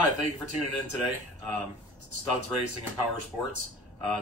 Hi, thank you for tuning in today. Studs Racing and Power Sports.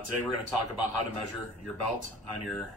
Today we're going to talk about how to measure your belt on your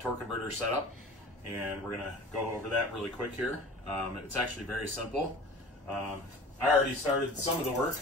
torque converter setup, and we're going to go over that really quick here. It's actually very simple. I already started some of the work.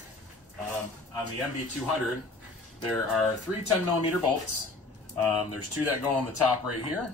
On the MB200, there are three 10mm bolts. There's two that go on the top right here,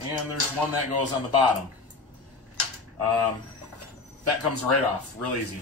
and there's one that goes on the bottom. That comes right off, real easy.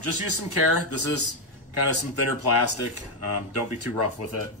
Just use some care. This is kind of some thinner plastic. Don't be too rough with it.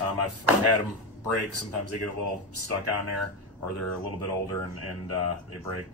I've had them break. Sometimes they get a little stuck on there, or they're a little bit older and they break.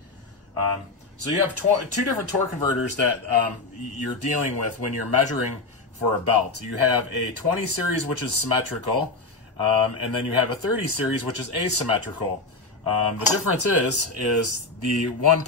So you have two different torque converters that you're dealing with when you're measuring for a belt. You have a 20 series, which is symmetrical, and then you have a 30 series, which is asymmetrical. The difference is the one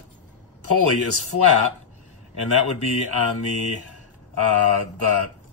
pulley is flat, and that would be on the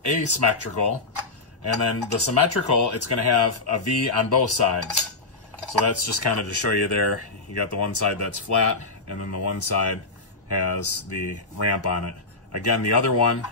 asymmetrical, and then the symmetrical, it's going to have a V on both sides. So that's just kind of to show you there. You got the one side that's flat, and then the one side has the ramp on it. Again, the other one,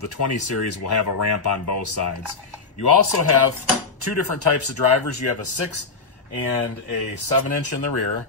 the 20 series, will have a ramp on both sides. You also have two different types of drivers. You have a 6 and a 7-inch in the rear.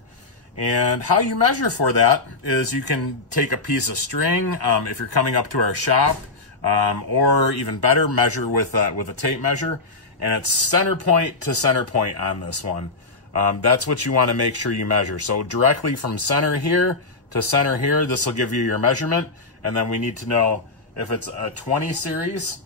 And how you measure for that is you can take a piece of string if you're coming up to our shop, or even better, measure with a tape measure, and it's center point to center point on this one. That's what you want to make sure you measure. So directly from center here to center here, this will give you your measurement, and then we need to know if it's a 20 series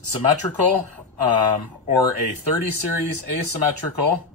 symmetrical or a 30 series asymmetrical.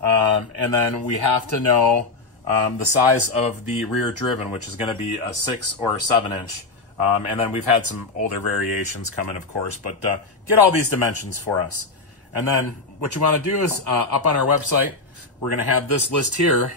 And then we have to know the size of the rear driven, which is going to be a 6 or a 7-inch. And then we've had some older variations come in, of course, but get all these dimensions for us. And then what you want to do is up on our website, we're going to have this list here,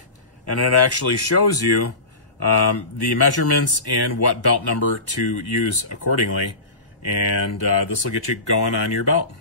and it actually shows you the measurements and what belt number to use accordingly. And this will get you going on your belt.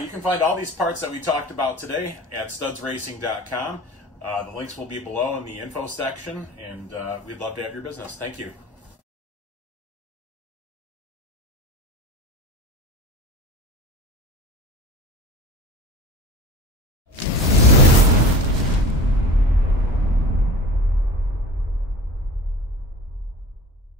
You can find all these parts that we talked about today at studsracing.com. The links will be below in the info section, and we'd love to have your business. Thank you.